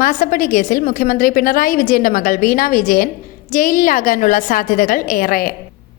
മാസപ്പടി കേസിൽ മുഖ്യമന്ത്രി പിണറായി വിജയന്റെ മകൾ വീണ വിജയൻ ജയിലിലാകാനുള്ള സാധ്യതകൾ ഏറെ.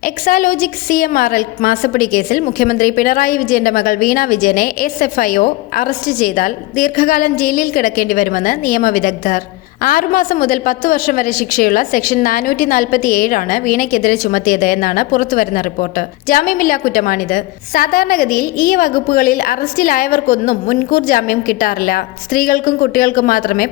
എക്സാലോജിക് CMRL മാസപ്പടി കേസിൽ മുഖ്യമന്ത്രി പിണറായി വിജയന്റെ മകൾ വീണ വിജയനെ SFIO അറസ്റ്റ് ചെയ്താൽ ദീർഘകാലം ജയിലിൽ കിടക്കേണ്ടി വരുമെന്ന് നിയമവിദഗ്ധർ. 6 മാസം മുതൽ 10 വർഷം വരെ ശിക്ഷയുള്ള സെക്ഷൻ 447 വീണയ്ക്കെതിരെ ചുമത്തിയത് എന്നാണ് പുറത്തുവരുന്ന റിപ്പോർട്ട്. ജാമ്യമില്ലാ കുറ്റമാണിത്. സാധാരണഗതിയിൽ ഈ വകുപ്പുകളിൽ അറസ്റ്റിലായവർക്കൊന്നും മുൻകൂർ ജാമ്യം കിട്ടാറില്ല. സ്ത്രീകൾക്കും കുട്ടികൾക്കും മാത്രമേ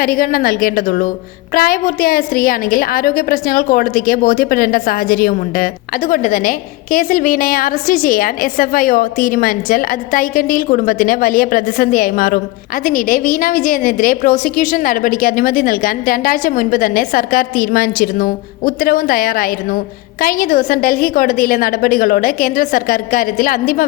പരിഗണന നൽകേണ്ടതുള്ളൂ. പ്രായപൂർത്തിയായ സ്ത്രീയാണെങ്കിൽ ആരോഗ്യ പ്രശ്നങ്ങൾ കോടതിക്ക് ബോധ്യപ്പെടേണ്ട സാഹചര്യവുമുണ്ട്. അതുകൊണ്ട് തന്നെ കേസിൽ വീണയെ അറസ്റ്റ് ചെയ്യാൻ SFIO തീരുമാനിച്ചാൽ അത് തൈക്കണ്ടിയിൽ കുടുംബത്തിന് വലിയ പ്രതിസന്ധിയായി മാറും. അതിനിടെ വീണ വിജയനെതിരെ പ്രോസിക്യൂഷൻ നടപടിക്ക് അനുമതി നൽകാൻ 2 ആഴ്ച മുൻപ് തന്നെ സർക്കാർ തീരുമാനിച്ചിരുന്നു. ഉത്തരവും തയ്യാറായിരുന്നു. കഴിഞ്ഞ ദിവസം ഡൽഹി കോടതിയിലെ നടപടികളോട് കേന്ദ്ര സർക്കാർ ഇക്കാര്യത്തിൽ അന്തിമ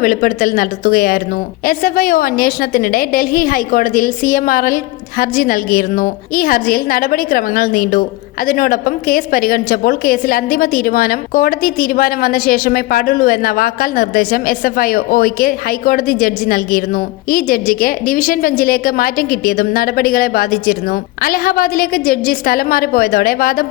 വെളിപ്പെടുത്തൽ നടത്തുകയായിരുന്നു. SFIO അന്വേഷണത്തിനിടെ ഡൽഹി ഹൈക്കോടതിയിൽ CMRL ഹർജി നൽകിയിരുന്നു. ഈ ഹർജിയിൽ നടപടിക്രമങ്ങൾ നീണ്ടു. അതിനോടൊപ്പം കേസ് പരിഗണിച്ചപ്പോൾ കേസിൽ അന്തിമ തീരുമാനം കോടതി തീരുമാനം വന്ന ശേഷമേ പാടുള്ളൂ എന്ന വാക്കാൽ നിർദ്ദേശം SFIOയ്ക്ക് ഹൈക്കോടതി ജഡ്ജി നൽകിയിരുന്നു. ഈ ജഡ്ജിക്ക് ഡിവിഷൻ ബെഞ്ചിലേക്ക് മാറ്റം കിട്ടിയതും നടപടികളെ ബാധിച്ചിരുന്നു. അലഹബാദിലേക്ക് ജഡ്ജി സ്ഥലം മാറിപ്പോയതോടെ വാദം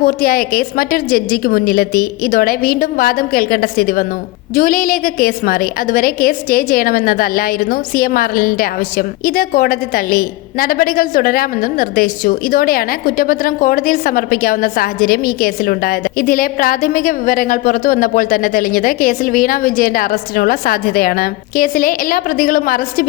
പൂർത്തിയായ കേസ് മറ്റൊരു ജഡ്ജിക്ക് മുന്നിലെത്തി. ഇതോടെ വീണ്ടും വാദം കേൾക്കേണ്ട സ്ഥിതി വന്നു. ജൂലൈയിലേക്ക് കേസ് മാറി. അതുവരെ കേസ് സ്റ്റേ ചെയ്യണമെന്നതല്ലായിരുന്നു CMRLന്റെ ആവശ്യം. ഇത് കോടതി തള്ളി. നടപടികൾ തുടരാമെന്നും നിർദ്ദേശിച്ചു. ഇതോടെയാണ് കുറ്റപത്രം കോടതിയിൽ സമർപ്പിക്കാവുന്ന സാഹചര്യം ഈ കേസിലുണ്ടായത്. ഇതിലെ പ്രാഥമിക വിവരങ്ങൾ പുറത്തുവന്നപ്പോൾ തന്നെ തെളിഞ്ഞത് കേസിൽ വീണ വിജയന്റെ അറസ്റ്റിനുള്ള സാധ്യതയാണ്. കേസിലെ എല്ലാ പ്രതികളും അറസ്റ്റ്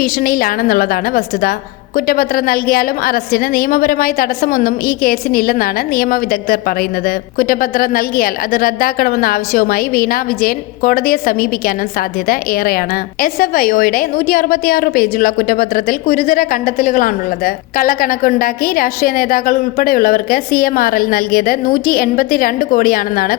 ഭീഷണിയിലാണെന്നുള്ളതാണ് വസ്തുത. കുറ്റപത്രം നൽകിയാലും അറസ്റ്റിന് നിയമപരമായി തടസ്സമൊന്നും ഈ കേസിനില്ലെന്നാണ് നിയമവിദഗ്ധർ പറയുന്നത്. കുറ്റപത്രം നൽകിയാൽ അത് റദ്ദാക്കണമെന്ന ആവശ്യവുമായി വീണ വിജയൻ കോടതിയെ സമീപിക്കാനും സാധ്യത ഏറെയാണ്. SFIOയുടെ 166 പേജുള്ള കുറ്റപത്രത്തിൽ ഗുരുതര കണ്ടെത്തലുകളാണുള്ളത്. കള്ളക്കണക്കുണ്ടാക്കി രാഷ്ട്രീയ നേതാക്കൾ ഉൾപ്പെടെയുള്ളവർക്ക് CMRL നൽകിയത് 182 കോടിയാണെന്നാണ്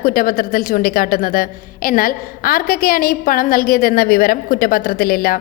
കുറ്റപത്രത്തിൽ ചൂണ്ടിക്കാട്ടുന്നത്. എന്നാൽ ആർക്കൊക്കെയാണ് ഈ പണം നൽകിയതെന്ന വിവരം കുറ്റപത്രത്തിലില്ല.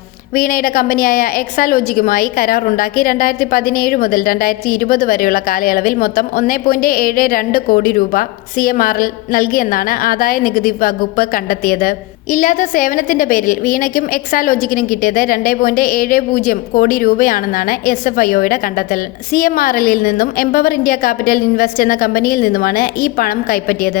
വീണയുടെ കമ്പനിയായ എക്സാലോജിക്കുമായി കരാറുണ്ടാക്കി 2017 മുതൽ 2020 വരെയുള്ള കാലയളവിൽ മൊത്തം 1.72 കോടി രൂപ CMRL നൽകിയെന്നാണ് ആദായ നികുതി വകുപ്പ് കണ്ടെത്തിയത്. ഇല്ലാത്ത സേവനത്തിന്റെ പേരിൽ വീണയ്ക്കും എക്സാലോജിക്കിനും കിട്ടിയത് 2.70 കോടി രൂപയാണെന്നാണ് SFIOയുടെ കണ്ടെത്തൽ. CMRLിൽ നിന്നും എംപവർ ഇന്ത്യ ക്യാപിറ്റൽ ഇൻവെസ്റ്റ് എന്ന കമ്പനിയിൽ നിന്നുമാണ് ഈ പണം കൈപ്പറ്റിയത്.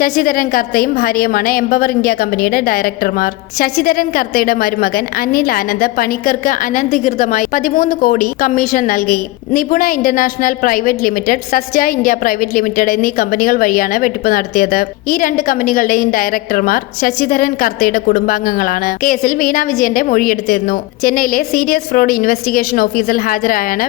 ശശിധരൻ കർത്തയും ഭാര്യയുമാണ് എംപവർ ഇന്ത്യ കമ്പനിയുടെ ഡയറക്ടർമാർ. ശശിധരൻ കർത്തയുടെ മരുമകൻ അനിൽ ആനന്ദ് പണിക്കർക്ക് അനധികൃതമായി 13 കോടി കമ്മീഷൻ നൽകി. Nipuna international private limited, Sasja India private limited എന്നീ കമ്പനികൾ വഴിയാണ് വെട്ടിപ്പ് നടത്തിയത്. ഈ 2 കമ്പനികളുടെയും ഡയറക്ടർമാർ ശശിധരൻ കർത്തയുടെ കുടുംബാംഗങ്ങളാണ്. കേസിൽ വീണ വിജയന്റെ മൊഴിയെടുത്തിരുന്നു. ചെന്നൈയിലെ സീരിയസ് ഫ്രോഡ് ഇൻവെസ്റ്റിഗേഷൻ ഓഫീസിൽ ഹാജരായാണ്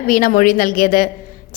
വീണ മൊഴി നൽകിയത്.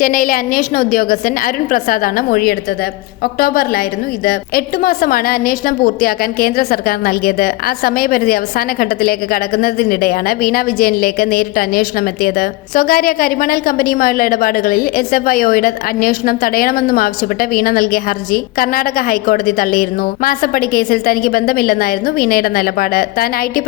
ചെന്നൈയിലെ അന്വേഷണ ഉദ്യോഗസ്ഥൻ അരുൺ പ്രസാദാണ് മൊഴിയെടുത്തത്. ഒക്ടോബറിലായിരുന്നു ഇത്. 8 മാസമാണ് അന്വേഷണം പൂർത്തിയാക്കാൻ കേന്ദ്ര സർക്കാർ നൽകിയത്. ആ സമയപരിധി അവസാന ഘട്ടത്തിലേക്ക് കടക്കുന്നതിനിടെയാണ് വീണ വിജയനിലേക്ക് നേരിട്ട് അന്വേഷണം എത്തിയത്. സ്വകാര്യ കരിമണൽ കമ്പനിയുമായുള്ള ഇടപാടുകളിൽ SFIOയുടെ അന്വേഷണം തടയണമെന്നും ആവശ്യപ്പെട്ട് വീണ നൽകിയ ഹർജി കർണാടക ഹൈക്കോടതി തള്ളിയിരുന്നു. മാസപ്പടി കേസിൽ തനിക്ക് ബന്ധമില്ലെന്നായിരുന്നു വീണയുടെ നിലപാട്. താൻ IT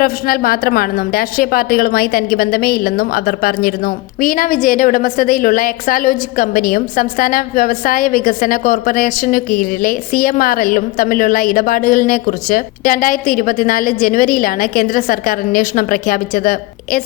പ്രൊഫഷണൽ മാത്രമാണെന്നും രാഷ്ട്രീയ പാർട്ടികളുമായി തനിക്ക് ബന്ധമേ ഇല്ലെന്നും അവർ പറഞ്ഞിരുന്നു. വീണ വിജയന്റെ ഉടമസ്ഥതയിലുള്ള എക്സാലോജിക് കമ്പനിയും സംസ്ഥാന വ്യവസായ വികസന കോർപ്പറേഷനു കീഴിലെ CMRLും തമ്മിലുള്ള ഇടപാടുകളിനെക്കുറിച്ച് 2024 ജനുവരിയിലാണ് കേന്ദ്ര സർക്കാർ അന്വേഷണം പ്രഖ്യാപിച്ചത്.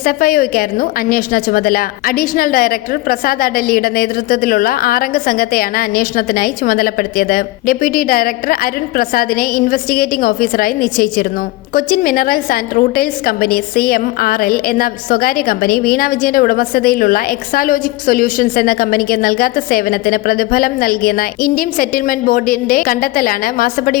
SFIOയ്ക്കായിരുന്നു അന്വേഷണ ചുമതല. അഡീഷണൽ ഡയറക്ടർ പ്രസാദ് അഡല്ലിയുടെ നേതൃത്വത്തിലുള്ള 6 അംഗ സംഘത്തെയാണ് അന്വേഷണത്തിനായി ചുമതലപ്പെടുത്തിയത്. ഡെപ്യൂട്ടി ഡയറക്ടർ അരുൺ പ്രസാദിനെ ഇൻവെസ്റ്റിഗേറ്റിംഗ് ഓഫീസറായി നിശ്ചയിച്ചിരുന്നു. Cochin minerals and rutiles company CMRL എന്ന സ്വകാര്യ കമ്പനി വീണ വിജയന്റെ ഉടമസ്ഥതയിലുള്ള എക്സാലോജിക് സൊല്യൂഷൻസ് എന്ന കമ്പനിക്ക് നൽകാത്ത സേവനത്തിന് പ്രതിഫലം നൽകിയെന്ന ഇന്ത്യൻ സെറ്റിൽമെന്റ് ബോർഡിന്റെ കണ്ടെത്തലാണ് മാസപ്പടി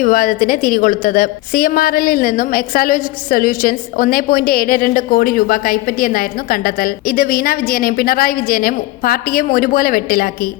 വിവാദത്തിന് തിരികൊളുത്തത്. CMRLിൽ നിന്നും എക്സാലോജിക് സൊല്യൂഷൻസ് 1.72 കോടി രൂപ കൈപ്പറ്റിയെന്നായിരുന്നു കണ്ടെത്തൽ. ഇത് വീണ വിജയനെയും പിണറായി വിജയനെയും പാർട്ടിയെയും ഒരുപോലെ വെട്ടിലാക്കി.